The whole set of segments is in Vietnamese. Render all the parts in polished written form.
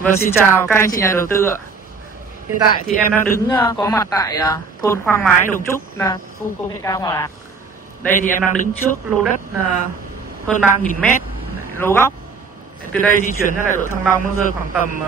Vâng, xin chào các anh chị nhà đầu tư ạ. Hiện tại thì em đang đứng có mặt tại thôn Khoang Mái, Đồng Trúc, là khu công nghệ cao Hòa Lạc. Đây thì em đang đứng trước lô đất hơn 3.000 mét, lô góc. Từ đây di chuyển ra đại lộ Thăng Long nó rơi khoảng tầm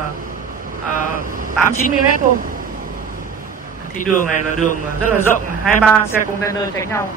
8-90 mét thôi. Thì đường này là đường rất là rộng, 2-3 xe container tránh nhau.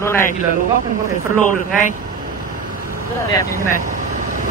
Lô này thì là lô góc nên có thể phân lô được ngay, rất là đẹp như thế này.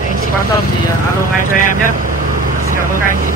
Anh chị quan tâm thì alo ngay cho em nhé. Xin cảm ơn các anh chị.